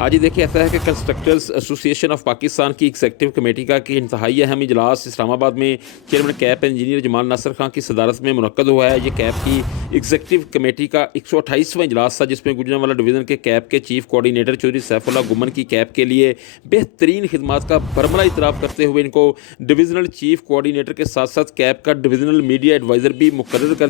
आज ही देखिए ऐसा है कि कंस्ट्रक्टर्स एसोसिएशन ऑफ पाकिस्तान की एग्जीक्यूटिव कमेटी का कि इंतहाई अहम इजलास इस्लामाबाद में चेयरमैन कैप इंजीनियर जमाल नासिर खान की सदारत में मुनक्कद हुआ है। ये कैप की एग्जीक्यूटिव कमेटी का 128वां इजलास था, जिसमें गुजरांवाला डिवीज़न के कैप के चीफ कोऑर्डिनेटर चौधरी सैफुल्लाह गुमन की कैप के लिए बेहतरीन खिदमात का बरमला इतराफ़ करते हुए इनको डिवीज़नल चीफ कोऑर्डिनेटर के साथ साथ कैप का डिवीज़नल मीडिया एडवाइज़र भी मुकर्रर कर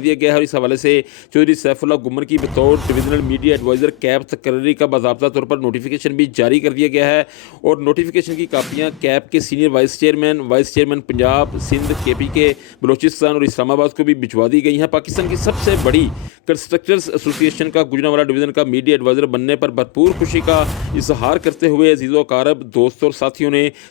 दिया गया है। और इस हवाले से चौधरी सैफुल्लाह गुमन की बतौर डिवीज़नल मीडिया एडवाइज़र कैप तकर्री का बाज़ाब्ता तौर पर नोटिफिकेशन भी जारी कर दिया गया है। और नोटिफिकेशन की कापियाँ कैप के senior vice chairman Punjab, Sindh, KP के बलोचिस्तान और इस्लामाबाद को भी भिजवा दी गई हैं। पाकिस्तान की सबसे बड़ी कंस्ट्रक्टर्स एसोसिएशन का गुजरांवाला डिवीज़न का मीडिया एडवाइज़र बनने पर भरपूर खुशी का इजहार करते हुए अजीज़ो अकारब, दोस्तों और साथियों ने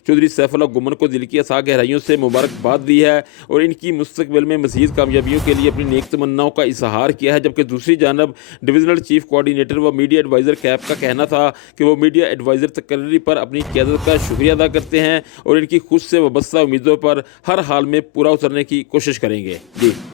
चौधरी सैफुल्लाह गुमन को दिल की अथाह गहराइयों से मुबारकबाद दी है और इनकी मुस्तकबिल में मज़ीद कामयाबियों के लिए अपनी नेक तमन्नाओं का इजहार किया है। जबकि दूसरी जानब डिवीज़नल चीफ कोऑर्डिनेटर व मीडिया एडवाइज़र कैप का कहना था कि वो मीडिया एडवाइज़र तकर्री पर अपनी क़यादत का शुक्रिया अदा करते हैं और इनकी खुद से वाबस्ता उम्मीदों पर हर हाल में पूरा उतरने की कोशिश करेंगे। जी।